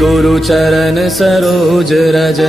गुरु चरण सरोज रज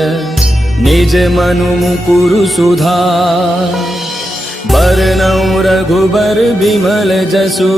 निज मनु मुकुरु सुधार। बरनउँ रघुबर बिमल जसु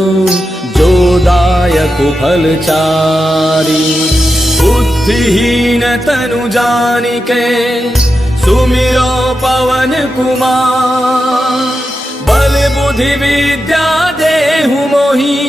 जो दायक फल चारि। बुद्धिहीन तनु जानिके सुमिरो पवन कुमार। बल बुद्धि विद्या देहु मोहि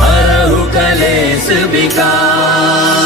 हरहु कलेश विकार।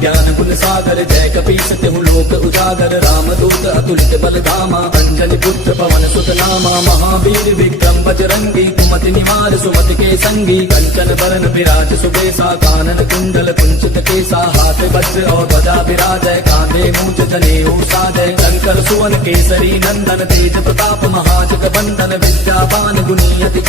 ज्ञान गुण सागर जय कपीस तिहु लोक उजागर। रामदूत अतुलित बल धामा अंजलि पुत्र पवन सुत नामा। महावीर विक्रम बजरंगी कुमति निवार सुमति के संगी। कंचन बरन विराज सुबेसा कानन कुंडल कुंचित केसा। हाथ वज्र और ध्वजा विराजय कांधे मूंज जनेऊ साजय। शंकर सुवन केसरी नंदन तेज प्रताप महाजग बंदन। विद्यावान गुणी अति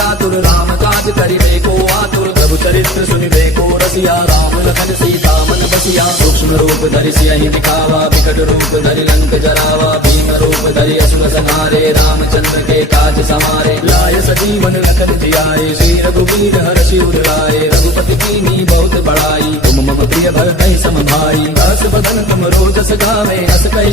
चातुर राम काज करिबे को आतुर। प्रभु चरित्र सुनिबे को रसिया राम लखन सीता मन बसिया। सूक्ष्म रूप धरि सियहि दिखावा विकट रूप धरि लंक जरावा। भीम रूप धरि असुर संहारे रामचंद्र के काज समारे। लाय सजीवन लखन जियाए श्री रघुवीर हर्षि उर लाए। रघुपति कीन्ही बहुत बड़ाई तुम मम प्रिय भरतहि सम भाई। दास बदन तुम रोजस गावे अस कहि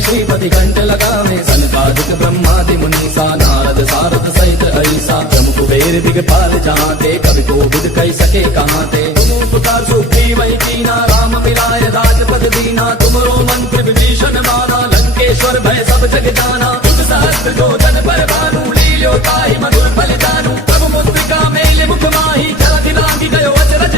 श्रीपति कंठ लगावे। सनकादिक ब्रह्मादि मुनीसा नारद सारद सहित ऐसा। ब्रह्म कुबेर दिगपाल जहांते कवि कोविद कहि सके कहांते। तुम उपकार सुग्रीव कीना राम मिलाय राजपद दीना। तुमरो मंत्र विभीषण माना लंकेश्वर भय सब जग जाना। तुम सहस्त्र जो जन पर भानु लील्यो ताहि मधुर फल जानू। प्रभु मुद्रिका मेल मुख माहि जलधि लांघि गयो अचरज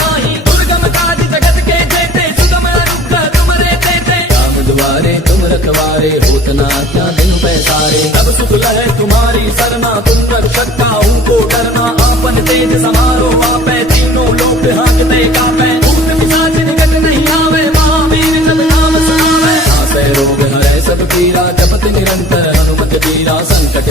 नाहि। दुर्गम काज जगत के जेते सुगम अनुग्रह तुमरे तेते। राम दुआरे तुम रखवारे होत न क्या दिन पैसारे। तब सुख लहै तुम्हारी सरना तुम रक्षक काहू को डरना। आपन तेज समारो आपै तीनों लोक हांकते कापै। भूत पिशाच निकट नहीं आवे महावीर जब नाम सुनावे। नासै रोग हरै सब पीरा जपत निरंतर हनुमत बीरा। संकट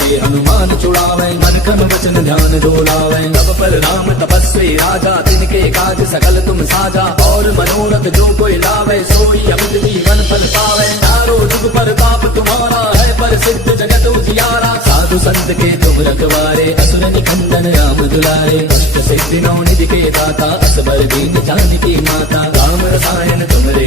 के हनुमान छुड़ावे मन क्रम वचन ध्यान जो लावे। तब पर राम तपस्वी राजा तिनके काज सकल तुम साजा। और मनोरथ जो कोई लावे सोई अमित जीवन फल पावे। चारों जुग प्रताप तुम्हारा है प्रसिद्ध जगत उजियारा। साधु संत के तुम रखवारे असुर निकंदन राम दुलारे। अष्ट सिद्धि नौ निधि के दाता असबर दीन जानकी माता। राम रसायन तुमरे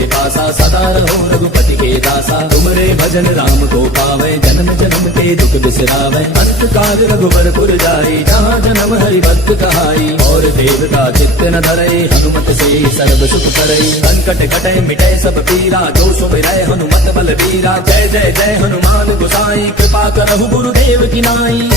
पासा सदा रहो रघुपति के दासा। तुमरे भजन राम को पावे जन्म जन्म के दुख बिसरावे। अंत काल रघुवर पुर जाई जहाँ जन्म हरि भक्त कहाई। और देवता चित्त न धरई हनुमत से सर्व सुख करई। संकट कटै मिटै सब पीरा जो सुमिरै हनुमत बल बीरा। जय जय जय हनुमान गोसाई कृपा करहु गुरुदेव की नाई।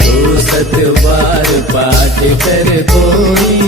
जो सत बार पाठ कर कोई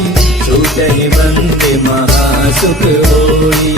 छूटहि बंदे महासुख होई।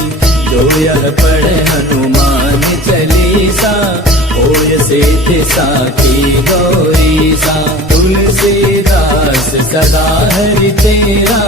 जो यह पढ़े हनुमान चालीसा होय सिद्धि साखी गौरीसा। तुलसीदास सदा हरि तेरा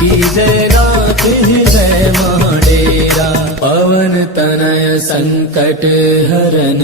कीजय नाथ हृदय महाडेरा। पवन तनय संकट हरन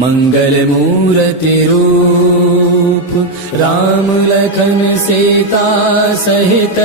मंगल मूर्ति रूप। राम लखन सीता सहित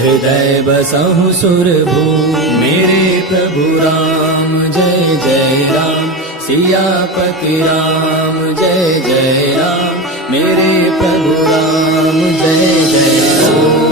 हृदय बसहु सुरभूप। मेरे प्रभु राम जय जय राम सियापति राम जय जय राम। मेरे प्रभु राम जय जय राम।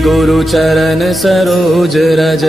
गुरु चरण सरोज रज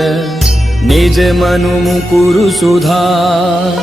निज मनु मुकुरु सुधार।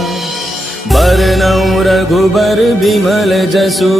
बरनउँ रघुबर बिमल जसु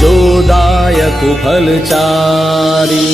जो दायक फल चारि।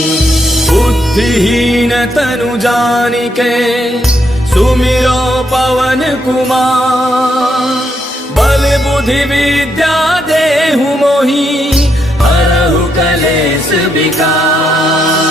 बुद्धिहीन तनु जानिके सुमिरो पवन कुमार। बल बुद्धि विद्या देहु मोहि हरहु कलेश विकार।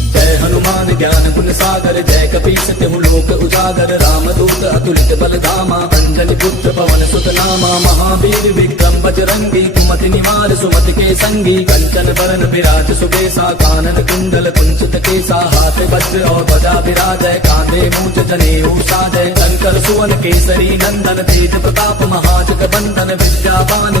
जय हनुमान ज्ञान गुण सागर सागर जय कपीस तिहु लोक उजागर रामदूत अतुलित बल धामा अंजनी पुत्र पवन सुत नामा महावीर विक्रम बजरंगी कुमति निवार सुमति के संगी कंचन बरन विराज सुबेसा कानन कुंडल कुंचित केसा हाथ वज्र और ध्वजा विराजय कांधे मूंछ जनेऊ साजय शंकर सुवन केसरी नंदन तेज प्रताप महाजग बंदन विद्यावान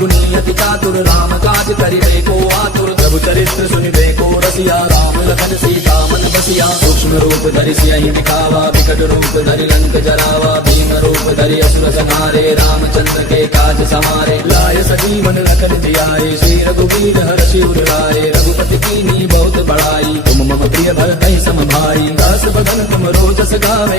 गुणी अति चातुर राम काज करिबे को आतुर प्रभु चरित्र सुनिबे को रसिया राम लखन सीता मन बसिया सूक्ष्म रूप धरि सियहि दिखावा विकट रूप धरि लंक जरावा भीम रूप धरि असुर संहारे रामचंद्र के काज समारे लाय सजीवन लखन जियाए श्री रघुवीर हर्षि उर लाए रघुपति कीन्ही बहुत बड़ाई तुम मम प्रिय भरतहि सम भाई दास बदन तुम रोजस गावे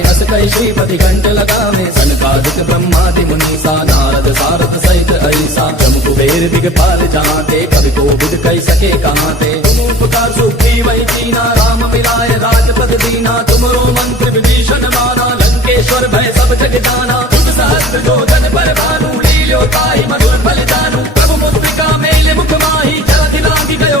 हस कहि श्रीपति घंट लगावे सनकादिक ब्रह्मादि मुनीसा नारद सारद सहित ऐसा जम कुबेर दिगपाल जहाते कवि को विद कहि सके कहाते तुम उपकार सुखी वही कीना राम मिलाय राजपद दीना तुमरो मंत्र विभीषण माना लंकेश्वर भय सब जग जाना तुम सहस्त्र जो जन पर भानु लील्यो ताहि मधुर फल जानू प्रभु मुद्रिका मेल मुख माही जलधि लागी गयो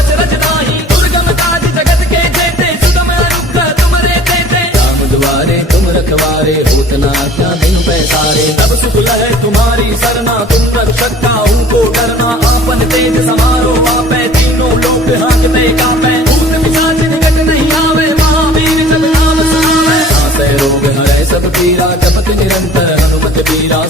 अचरज नाही दुर्गम काज जगत के जेते सुगम अनुग्रह तुमरे देते राम दुआरे तुम रखवारे होत न आज्ञा बिनु पैसारे तब सुख लहै तुम्हारी सरना तुम रक्षक काहू को डरना आपन तेज समारो आपै तीनों लोक हांकते कापै भूत पिशाच निकट नहीं आवे महावीर जब नाम सुनावे नासै रोग हरै सब पीरा जपत निरंतर हनुमत पीरा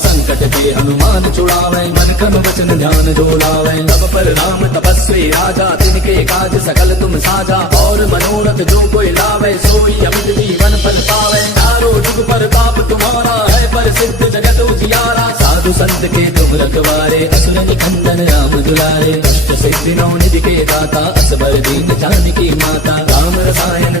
संकट के हनुमान छुड़ावे मन क्रम वचन ध्यान जो लावे तब पर राम तपस्वी राजा तिनके काज सकल तुम साजा और मनोरथ जो कोई लावे सोई अमित जीवन फल पावे चारों जुग पर ताप तुम्हारा है प्रसिद्ध जगत उजियारा साधु संत के तुम रखवारे असुर निकंदन राम दुलारे कष्ट सिद्धि नौ निधि के दाता असबर दीन जानकी माता राम रसायन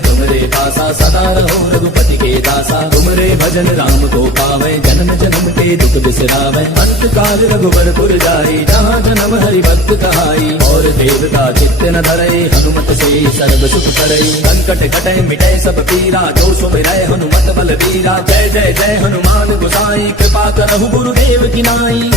तुमरे पासा सदा रहो रघुपति के दासा तुमरे भजन राम को पावे जन्म जन्म के दुख बिसरावे अंत काल रघुवर जाई जहाँ जन्म हरि भक्त कहाई और देवता चित्त न धरे हनुमत से सर्व सुख करे संकट कटे मिटे सब पीरा जो सुमिरै हनुमत बल वीरा जय जय जय हनुमान गोसाई कृपा करहु गुरुदेव की नाई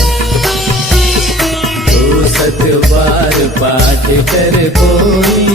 जो सत बार पाठ कर कोई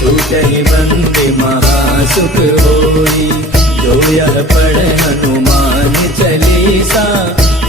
छूटहि बंदे महासुख होई जो यह पढ़े हनुमान चालीसा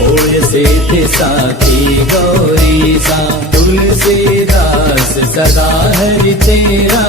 होय सिद्धि साखी गौरी सा तुलसीदास सदा हरि तेरा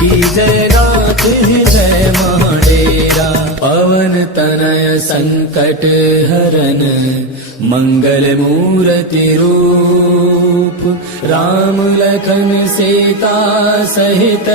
की जय नाथ जय महाडेरा पवन तनय संकट हरन मंगल मूर्ति रूप राम लखन सीता सहित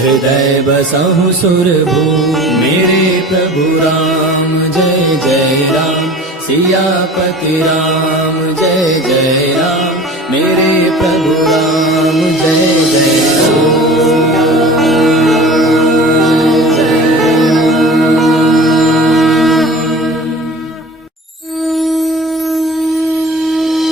हृदय बसहु सुरभूप मेरे प्रभु राम जय जय राम सियापति राम जय जय राम मेरे प्रभु राम जय जय राम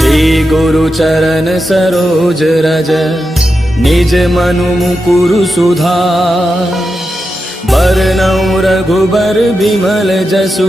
श्री गुरु चरण सरोज रज निज मनु मुकुरु सुधार बरनउँ रघुबर बिमल जसु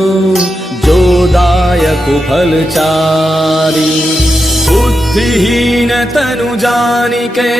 जो दायक फल चारी बुद्धिहीन तनु जानिके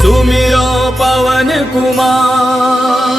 सुमिरो पवन कुमार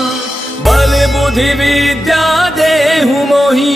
बल बुद्धि विद्या देहु मोहि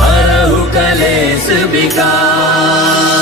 हरहु कलेश विकार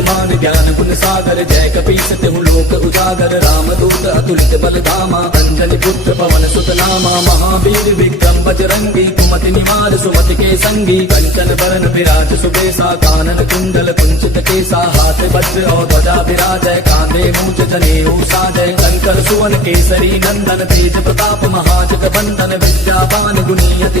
ज्ञान गुण सागर जय कपीस तिहु लोक उजागर रामदूत अतुलित बल धामा अंजनी पुत्र पवन सुत नामा महावीर विक्रम बजरंगी कुमति निवार सुमति के संगी कंचन बरन विराज सुबेसा कानन कुंडल कुंचित केसा हाथ वज्र और ध्वजा विराजय कांधे मूंछ जनेऊ साजय शंकर सुवन केसरी नंदन तेज प्रताप महाजग बंदन विद्यावान गुणी अति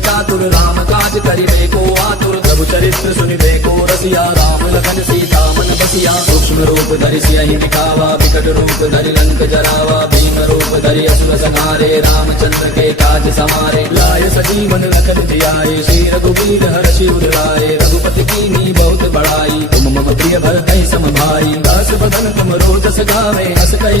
चातुर राम काज करिबे को आतुर प्रभु चरित्र सुनिबे को रसिया राम लखन सीता मन बसिया सूक्ष्म रूप धरि सियहि दिखावा विकट रूप धरि लंक जरावा भीम रूप धरि असुर संहारे रामचंद्र के काज समारे लाय सजीवन लखन जियाए श्री रघुवीर हर्षि उर लाए रघुपति कीन्ही बहुत बड़ाई तुम मम प्रिय भरतहि सम भाई दास बदन तुम रोजस गावे हस कहि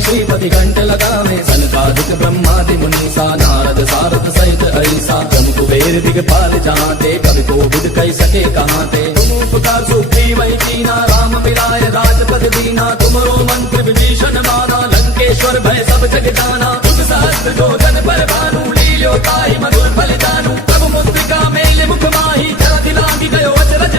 श्रीपति घंट लगावे सनकादिक ब्रह्मादि मुनीसा नारद सारद सहित ऐसा जम कुबेर दिगपाल जहाते कवि को विद कहि सके कहाते तुम उपकार सुखी वही कीना राम मिलाए राजपद दीना तुमरो मंत्र विभीषण माना लंकेश्वर भय सब जग जाना तुम सहस्त्र जो जन पर भानु लील्यो ताहि मधुर फल जानू प्रभु मुद्रिका मेल मुख माही जरा दिलांगी गयो अचरज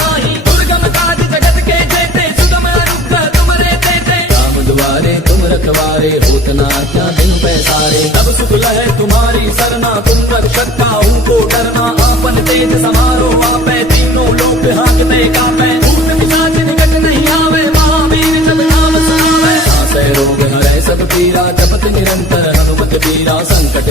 नाही दुर्गम काज जगत के जेते सुगम अनुग्रह तुमरे तेते राम दुआरे तुम रखवारे होत ना क्या दिन पैसारे तब सुख लहे तुम्हारी सरना तुम रक्षक काहू को डरना आपन तेज समारो आपे तीनों लोक हांकते कापे भूत पिशाच निकट नहीं आवे महावीर जब नाम सुनावे नासै रोग हरै सब पीरा जपत निरंतर हनुमत पीरा संकट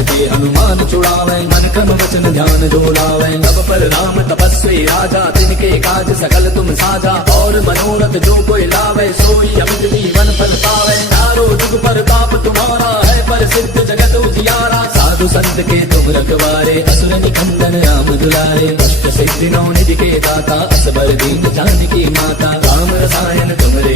के हनुमान छुड़ावे मन क्रम वचन ध्यान जो लावे अब पर राम तपस्वी राजा तिनके काज सकल तुम साजा और मनोरथ जो कोई लावे सोई अमित जीवन फल पावे चारों जुग पर ताप तुम्हारा है पर सिद्ध जगत उजियारा साधु संत के तुम रखवारे असुर निकंदन राम दुलारे अष्ट सिद्धि नौ निधि के दाता असबर दीन जानकी माता राम रसायन तुमरे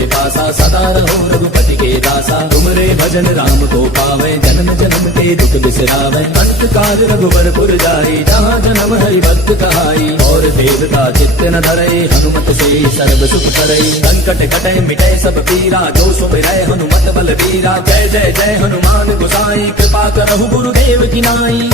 पासा सदा रहो रघुपति के दासा तुमरे भजन राम को पावे जन्म जन्म के दुख बिसरावे अंत काल रघुवर पुर जाई जहाँ जन्म हरि भक्त कहाई और देवता चित्त न धरे हनुमत से सर्व सुख करे संकट कटे मिटे सब पीरा जो सुमिरै हनुमत बल वीरा जय जय जय हनुमान गोसाई कृपा करहु गुरुदेव की नाई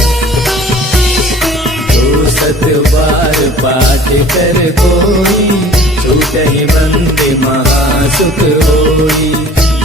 जो सत बार पाठ कर कोई छूटहि बंदे महासुख होई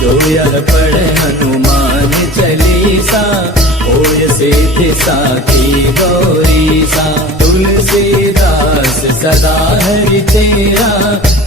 जो यह पढ़ हनुमान चालीसा होय सिद्धि साखी गौरीसा तुलसीदास सदा हरि तेरा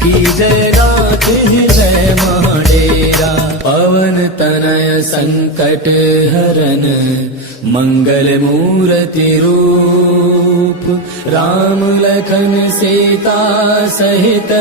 की जय नाथ हृदय महाडेरा पवन तनय संकट हरन मंगल मूर्ति रूप राम लखन सीता सहित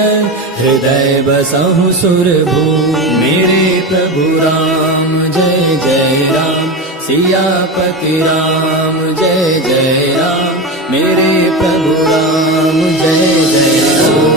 हृदय बसहु सुरभूप मेरे प्रभु राम जय जय राम सियापति राम जय जय राम मेरे प्रभु राम जय जय राम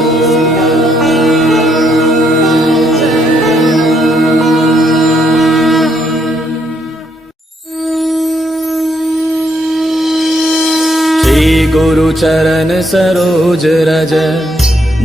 श्री गुरु चरण सरोज रज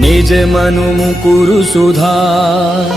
निज मनु मुकुरु सुधार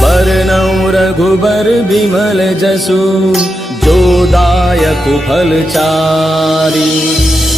बरनउँ रघुबर बिमल जसु जो दायक फल चारी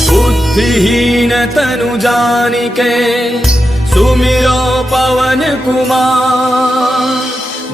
बुद्धिहीन तनु जानिके सुमिरो पवन कुमार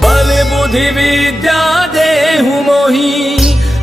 बल बुद्धि विद्या देहु मोहि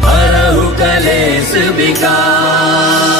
हरहु कलेश विकार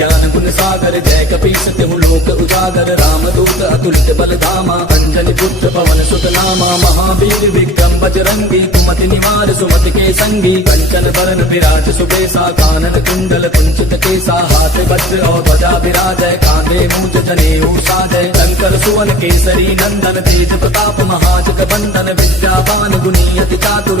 ज्ञान गुण सागर जय कपीस तिहु लोक उजागर राम दूत अतुलित बल धामा अंजनी पुत्र पवन सुत नामा महावीर विक्रम बजरंगी कुमति निवार सुमति के संगी कंचन बरन विराज सुबेसा कानन कुंडल कुंचित केसा हाथ वज्र और ध्वजा विराजय कांधे मूंज जनेऊ साजय शंकर सुवन केसरी नंदन तेज प्रताप महाजग बंदन विद्यावान गुणी अति चातुर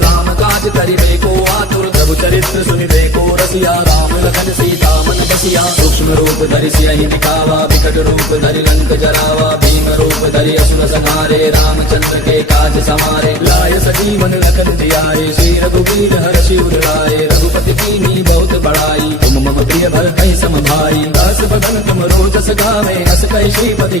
राम काज करिबे को आतुर प्रभु चरित्र सुनिबे को रसिया राम लखन सीता मन बसिया सूक्ष्म रूप धरि सियहि दिखावा विकट रूप धरि लंक जरावा भीम रूप धरि असुर संहारे रामचंद्र के काज समारे लाय सजीवन लखन जियाए श्री रघुवीर हर्षि उर लाए रघुपति कीन्ही बहुत बड़ाई तुम मम प्रिय भरतहि सम भाई दास बदन तुम रोजस गावे हस कहि श्रीपति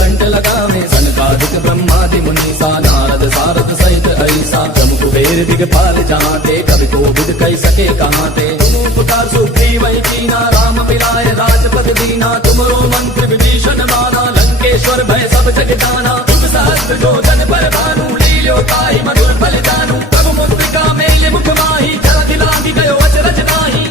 कंठ लगावे सनकादिक ब्रह्मादि मुनीसा नारद सारद सहित ऐसा जम कुबेर दिगपाल जहाँते कवि कोविद कहि सके कहाँते तुम उपकार सुग्रीव कीना राम मिलाए राजपद दीना तुमरो मंत्र विभीषण माना लंकेश्वर भय सब जग जाना तुम सहस्त्र जो जन पर भानु लील्यो ताहि मधुर फल जानू प्रभु मुद्रिका मेल मुख माही जरा दिलांगी गयो अचरज नाही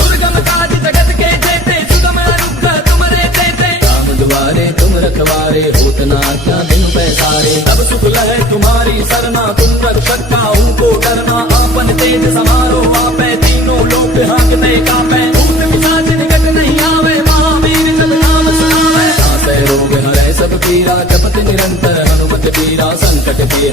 दुर्गम काज जगत के जेते सुगम अनुग्रह तुमरे तेते राम दुआरे तुम रखवारे होत ना क्या दिन पैसारे तब सुख लहे तुम्हारी सरना तुम रक्षक काहू को डरना आपन तेज समारो आपे तीनों लोक हांकते कापे भूत पिशाच निकट नहीं आवे महावीर जब नाम सुनावे नासै रोग हरै सब पीरा जपत निरंतर हनुमत पीरा संकट के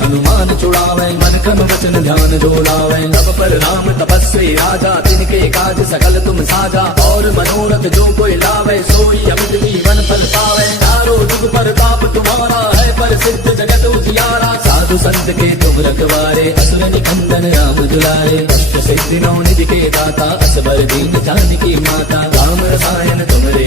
हनुमान छुड़ावे मन क्रम वचन ध्यान जो लावे अब पर राम तपस्वी राजा तिनके काज सकल तुम साजा और मनोरथ जो कोई लावे सोई अमित जीवन फल पावे चारों जुग पर ताप तुम्हारा है पर सिद्ध जगत उजियारा साधु साधु संत के तुम रखवारे, असुर निकंदन राम दुलारे, अष्ट सिद्धि नौ निधि के दाता, असबर दीन जानकी माता। राम रसायन तुमरे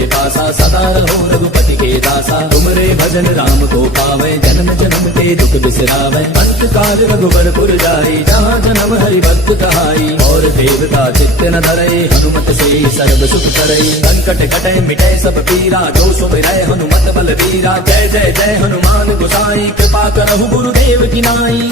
पासा, सदा रहो रघुपति के दासा। तुमरे भजन राम को पावे, जन्म जन्म के दुख बिसरावे। अंत काल रघुबरपुर जाई, जहाँ जन्म हरि भक्त कहाई। और देवता चित्त न धरई, हनुमत से सर्व सुख करई। संकट कटे मिटे सब पीरा, जो सुमिरै हनुमत बलवीरा। जय जय जय हनुमान गोसाई, कृपा करहु गुरुदेव की नाई।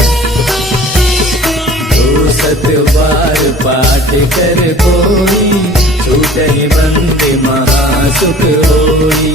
जो सत बार पाठ कर कोई, छूटहि बंदे महासुख होई।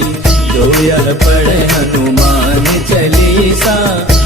जो यह पढ़े हनुमान चालीसा,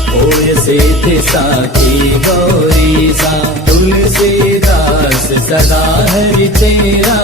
होय सिद्धि साखी गौरीसा। तुलसीदास सदा हरि चेरा,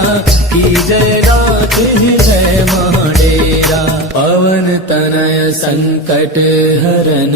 की जय नाथ हृदय महाडेरा। पवन तनय संकट हरन,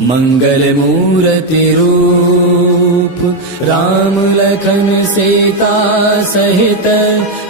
मंगल मूर्ति रूप। राम लखन सीता सहित,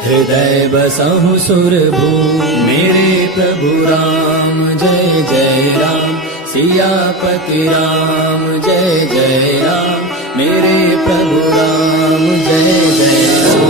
हृदय बसहु सुरभूप। मेरे प्रभु राम जय जय राम, सियापति राम जय जय राम। मेरे प्रभु राम जय जय राम।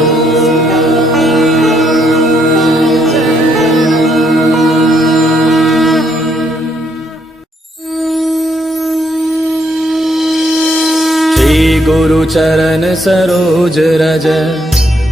श्री गुरु चरण सरोज रज,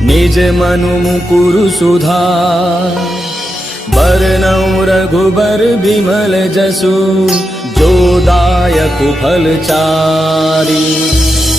निज मनु मुकुरु सुधार। बरनउँ रघुबर बिमल जसु, जो दायक फल चारि।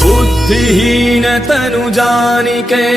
बुद्धिहीन तनु जानिके,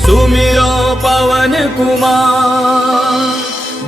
सुमिरो पवन कुमार।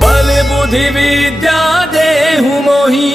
बल बुद्धि विद्या देहु मोहि,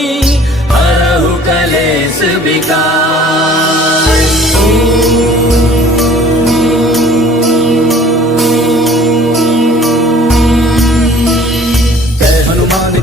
हरहु कलेश विकार।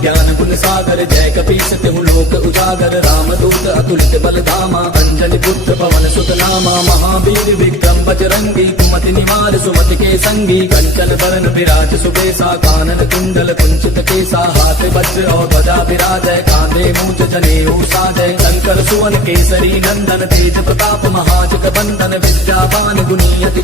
ज्ञान गुण सागर, जय कपीस तिहु लोक उजागर। राम दूत अतुलित बल धामा, अंजलि पुत्र पवन सुत नामा। महावीर विक्रम बजरंगी, कुमति निवार सुमति के संगी। कंचन बरन विराज सुबेसा, कानन कुंडल कुंचित केसा। हाथ वज्र और ध्वजा विराजय, कांधे मूंज जनेऊ साजय। शंकर सुवन केसरी नंदन, तेज प्रताप महाजग बंदन। विद्यावान गुणी अति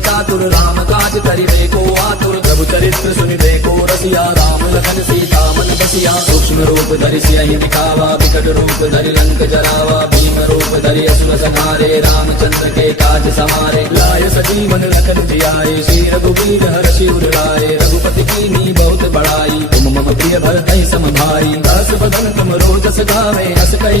चातुर, राम काज करिबे को आतुर। प्रभु चरित्र सुनिबे को रसिया, राम लखन सीता मन बसिया। सूक्ष्म रूप धरि सियहि दिखावा, विकट रूप धरि लंक जरावा। भीम रूप धरि असुर संहारे, रामचंद्र के काज समारे। लाय सजीवन लखन जियाए, श्री रघुवीर हर्षि उर लाए। रघुपति कीन्ही बहुत बड़ाई, तुम मम प्रिय भरतहि सम भाई। दस बदन तुम रोजस गावे, अस कहि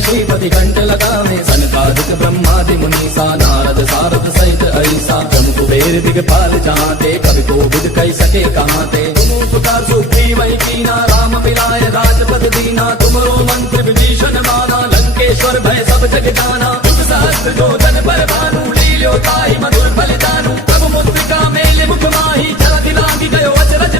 श्रीपति कंठ लगावे। सनकादिक ब्रह्मादि मुनीसा, नारद सारद सहित ऐसा। तुम कुबेर दिगपाल जाते, कवि कोविद कहि सके कहाते। तुम उपकार सुग्रीवहि कीना, राम मिलाय राजपद दीना। तुमरो मंत्र विभीषण माना, लंकेश्वर भय सब जग जाना। तुम सहस्त्र जो जन पर भानु, लील्यो ताहि मधुर फल जानू। प्रभु मुद्रिका मेले मुख माहि, जलधि लांघि गयो अचरज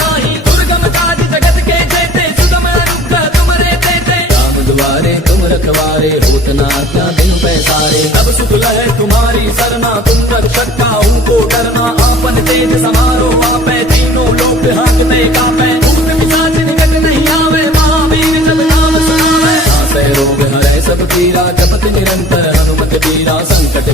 नाहि। दुर्गम काज जगत के जेते, सुगम अनुग्रह तुमरे तेते। राम दुआरे तुम रखवारे, होत न आज्ञा बिनु पैसारे। अब सुख लहै तुम्हारी सरना, तुम रक्षक काहू को डरना। आपन तेज समारो आपै, तीनों लोक हांकते कापै। भूत पिशाच निकट नहीं आवे, महावीर जब नाम सुनावे। नासै रोग हरै सब पीरा, जपत निरंतर हनुमत बीरा। संकट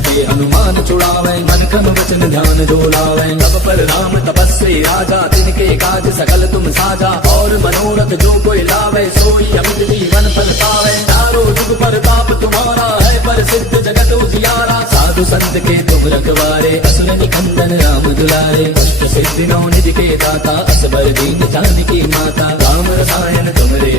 के हनुमान छुड़ावे, मन क्रम वचन ध्यान जो लावे। तब पर राम तपस्वी राजा, तिनके काज सकल तुम साजा। और मनोरथ जो कोई लावे, सोई अमित जीवन फल पावे। चारों जुग परताप तुम्हारा है, प्रसिद्ध जगत उजियारा। साधु संत के तुम रखवारे, असुर निकंदन राम दुलारे। अष्ट सिद्धि नौ निधि के दाता, असबर दीन जानकी माता। राम रसायन तुमरे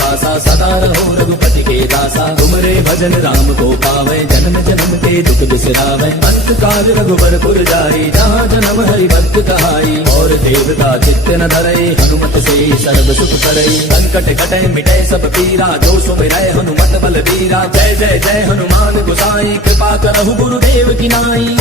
पासा, सदा रहो रघुपति के दासा। तुमरे भजन राम को पावे, जन्म जन्म के दुख बिसरावे। अंत काल रघुबरपुर जाई, जहाँ जन्म हरि भक्त कहाई। और देवता चित्त न धरई, हनुमत से सर्व सुख करई। संकट कटे मिटे सब पीरा, जो सुमिरै हनुमत बलवीरा। जय जय जय हनुमान गोसाई, कृपा करहु गुरुदेव की नाई।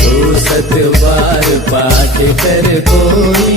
जो सत बार पाठ कर कोई,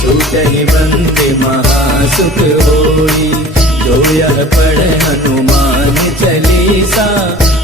छूटहि बंदे महासुख होई। जो यह पढ़े हनुमान चालीसा,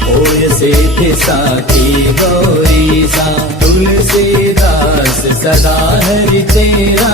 होय सिद्धि साखी गौरीसा। तुलसीदास सदा हरि चेरा,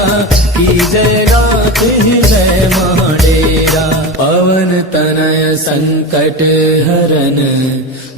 की जय नाथ हृदय महाडेरा। पवन तनय संकट हरन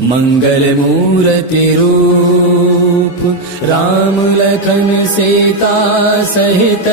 मंगल मूर्ति रूप राम लखन सीता सहित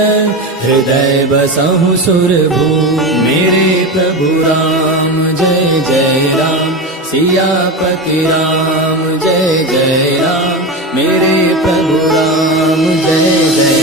हृदय बसहु सुरभूप। मेरे प्रभु राम जय जय राम सियापति राम जय जय राम। मेरे प्रभु राम जय जय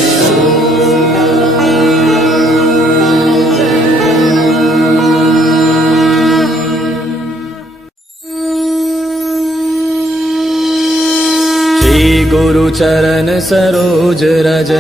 श्री गुरु चरण सरोज रज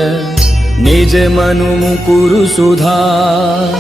निज मनु मुकुरु सुधार।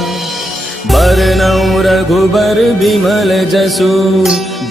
बरनउँ रघुबर बिमल जसु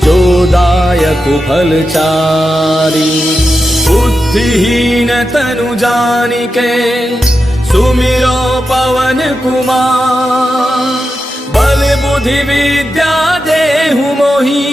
जो दायक फल चारि। बुद्धिहीन तनु जानिके सुमिरो पवन कुमार। बल बुद्धि विद्या देहु मोहि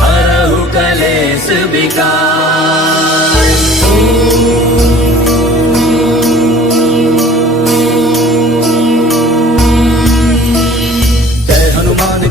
हरहु कलेश विकार।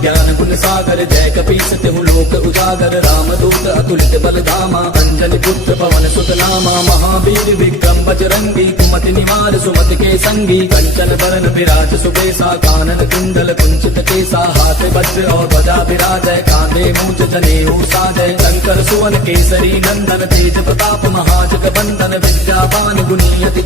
ज्ञान गुण सागर जय कपीस तिहु लोक उजागर। रामदूत अतुलित बल धामा अंजनी पुत्र पवन सुत नामा। महावीर विक्रम बजरंगी कुमति निवार सुमति के संगी। कंचन बरन विराज सुबेसा कानन कुंडल कुंचित केसा। हाथ वज्र और ध्वजा विराजय कांधे मूंज जनेऊ साजय। शंकर सुवन केसरी नंदन तेज प्रताप महाजग बंदन। विद्यावान गुणी अति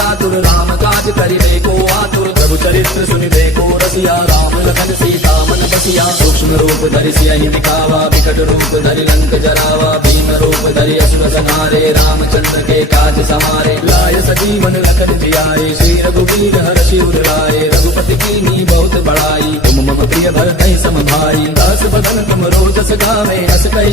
चातुर राम काज करिबे को आतुर। प्रभु चरित्र सुनिबे को रसिया राम लखन सीता मन बसिया। सूक्ष्म रूप धरि सियहि दिखावा विकट रूप धरि लंक जरावा। भीम रूप धरि असुर संहारे रामचंद्र के काज समारे। लाय सजीवन लखन जियाए श्री रघुवीर हर्षि उर लाए। रघुपति कीन्ही बहुत बड़ाई तुम मम प्रिय भरतहि सम भाई। दास बदन तुम रोजस गावे अस कहि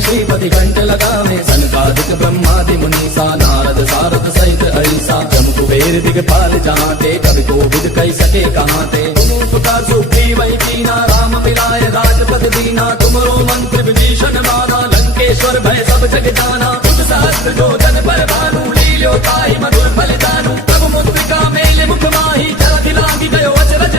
श्रीपति कंठ लगावे। सनकादिक ब्रह्मादि मुनीसा नारद सारद सहित ऐसा। जम कुबेर दिगपाल जहांते कवि कोविद कहि सके कहांते। तुम उपकार सुग्रीव कीना राम मिलाए राजपद दीना। तुमरो मंत्र विभीषण माना लंकेश्वर भय सब जग जाना। तुम सहस्त्र जो जन पर भानु लील्यो ताहि मधुर फल जानू। तब मुद्रिका मेल मुख माही जरा दिलांगी गयो अचरज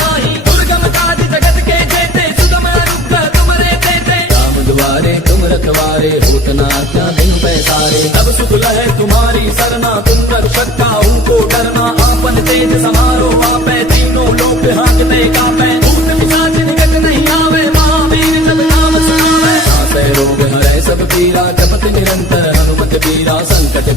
नाही। दुर्गम काज जगत के जेते सुगम अनुग्रह तुमरे देते। राम दुआरे तुम रखवारे होत न आज्ञा बिनु पैसारे। तब सुख लहै तुम्हारी सरना तुम रक्षक काहू को डरना। आपन तेज समारो आपै तीनों लोक हांकते कापै। भूत पिशाच निकट नहीं आवे महावीर जब नाम सुनावे। नासै रोग हरै सब पीरा जपत निरंतर हनुमत पीरा। संकट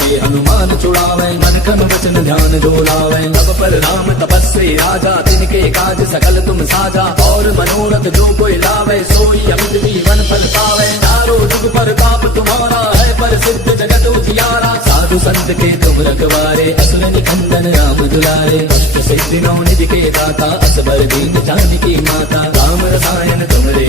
के हनुमान छुड़ावे मन क्रम वचन ध्यान जो लावे। तब पर राम तपस्वी राजा तिनके काज सकल तुम साजा। और मनोरथ जो कोई लावे सोई अमित जीवन फल पावे। चारों जुग पर ताप तुम्हारा है प्रसिद्ध जगत उजियारा। साधु संत के तुम रखवारे असुर निकंदन राम दुलारे। अष्ट सिद्धि नौ निधि के दाता असबर दीन जानकी माता। राम रसायन तुमरे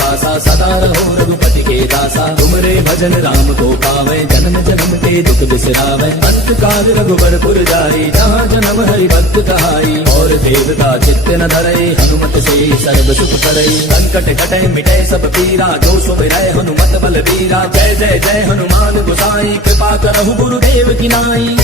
पासा सदा रहो रघुपति के दासा। तुमरे भजन राम को पावे जन्म जन्म के दुख बिसरावे। अंत काल रघुबर पुर जाई जहाँ जन्म हरि भक्त कहाई। और देवता चित्त न धरई हनुमत से सर्व सुख करई। संकट कटै मिटै सब पीरा जो सुमिरै हनुमत बल बीरा। जय जय जय हनुमान गोसाई कृपा करहु गुरुदेव की नाई।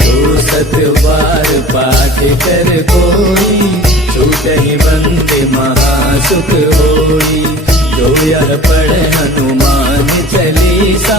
जो सत बार पाठ कर कोई छूटहि बंदे महासुख होई। जो यह पढ़े हनुमान चालीसा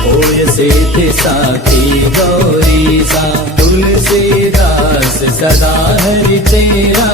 होय सिद्धि साखी गौरीसा। तुलसीदास सदा हरि तेरा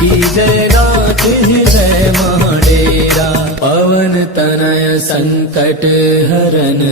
कीजय नाथ हृदय महडेरा। पवन तनय संकट हरन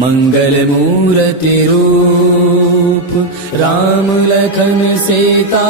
मंगल मूर्ति रूप राम लखन सीता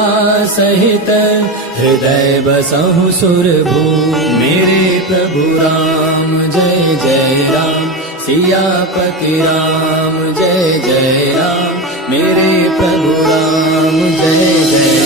सहित हृदय बसहु सुरभूप। मेरे प्रभु राम जय जय राम सियापति राम जय जय राम। मेरे प्रभु राम जय जय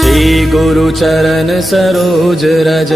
श्री गुरु चरण सरोज रज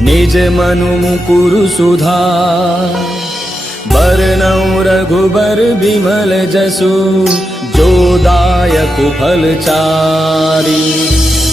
निज मनु मुकुरु सुधार। बरनउँ रघुबर बिमल जसु जो दायक फल चारि।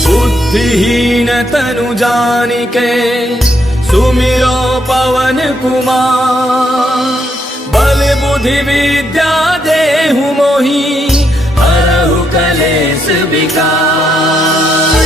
बुद्धिहीन तनु जानिके सुमिरो पवन कुमार। बुद्धि विद्या देहु मोहि हरहु कलेश विकार।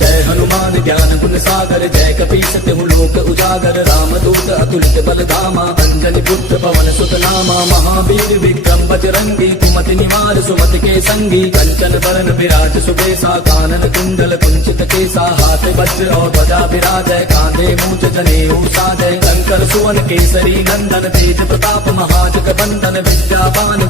जय हनुमान ज्ञान गुण सागर जय कपीस तिहु लोक उजागर रामदूत अतुलित बल धामा अंजनी पुत्र पवन सुत नामा महावीर विक्रम बजरंगी कुमति निवार सुमति के संगी कंचन बरन विराज सुबेसा कानन कुंडल कुंचित केसा हाथ वज्र और ध्वजा विराजय कांधे मूंछ जनेऊ साजय शंकर सुवन केसरी नंदन तेज प्रताप महाजग बंदन विद्यावान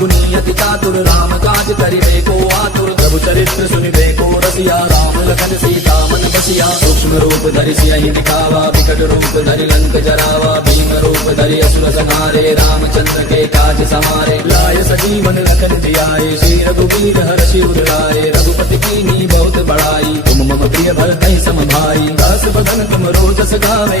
गुणी अति चातुर राम काज करिबे को आतुर प्रभु चरित्र सुनिबे को रसिया राम लखन सीता मन बसिया सूक्ष्म रूप धरि सियहि दिखावा विकट रूप धरि लंक जरावा भीम रूप धरि असुर संहारे रामचंद्र के काज समारे लाय सजीवन लखन जियाए श्री रघुवीर हर्षि उर लाए रघुपति कीन्ही बहुत बड़ाई तुम मम प्रिय भरतहि सम भाई दास बदन तुम रोजस गावे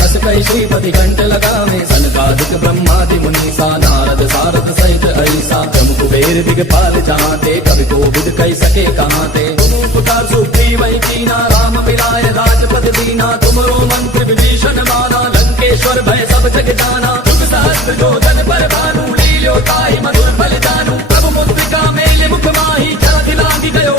हस कहि श्रीपति कंठ लगावे सनकादिक ब्रह्मादि मुनीसा नारद सारद सहित ऐसा जम कुबेर दिगपाल जहांते कवि कोविद कहि सके कहांते तुम उपकार सुग्रीव कीना राम मिलाय राजपद दीना तुमरो मंत्र विभीषण माना लंकेश्वर भय सब जग जाना जुग सहस्त्र जो जन पर भानु लील्यो ताहि मधुर फल जानू प्रभु मुद्रिका मेले मुख माहि जाति लागी गयो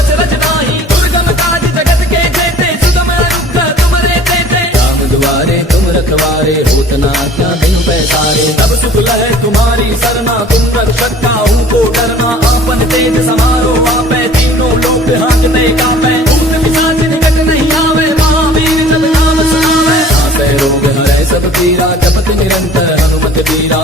अचरज नाही दुर्गम काज जगत के जेते सुगम अनुग्रह तुमरे तेते राम दुआरे तुम रखवारे होत न आज्ञा बिनु पैसारे तब सुख लहै तुम्हारी सरना तुम रक्षक काहू को डरना आपन तेज समारो आपै तीनों लोक हांकते कापै भूत पिशाच निकट नहीं आवे महावीर जब नाम सुनावे नासै रोग हरै सब पीरा जपत निरंतर हनुमत पीरा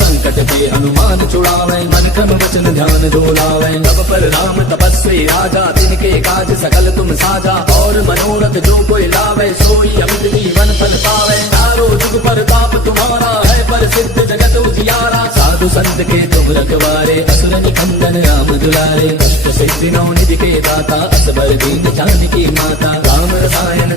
संकट के हनुमान छुड़ावे मन क्रम वचन ध्यान जो लावे तब पर राम तपस्वी राजा तिनके काज सकल तुम साजा और मनोरथ जो कोई लावे सोई अमित जीवन फल पावे चारों जुग पर ताप तुम्हारा है प्रसिद्ध जगत उजियारा साधु संत के तुम रखवारे असुर निकंदन राम दुलारे कष्ट सिद्धि नौ निधि के दाता असबर दीन जानकी माता राम रसायन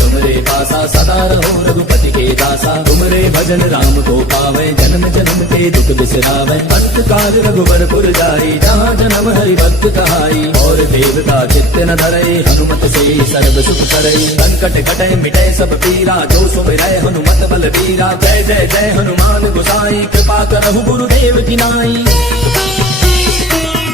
तुमरे पासा सदा रहो रघुपति के दासा तुमरे भजन राम को पावे जन्म जन्म के दुख बिसरावे अंत काल रघुवर पुर जाई जहाँ जन्म हरि भक्त कहाई और देवता चित्त न धरई हनुमत से सर्व सुख करई संकट कटै मिटै सब पीरा जो सुमिरै हनुमत बल बीरा जय जय जय हनुमान गोसाई कृपा करहु गुरुदेव की नाई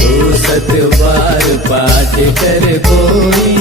जो सत बार पाठ कर कोई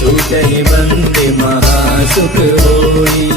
छूटहि बंदे महासुख होई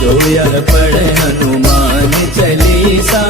जो यह पढ़े हनुमान चालीसा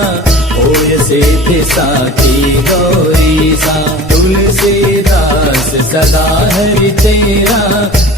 होय सिद्ध साखी गौरीसा तुलसीदास सदा हरि तेरा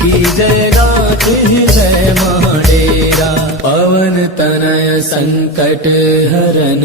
की जय गाथ हृदय माडेरा पवन तनय संकट हरन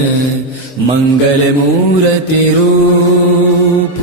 मंगल मूर्ति रूप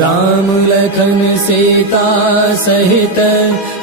राम लखन सीता सहित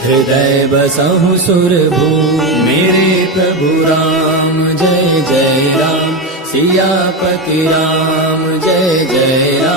हृदय बसहु सुरभूप मेरे प्रभु राम जय जय राम सियापति राम जय जय राम।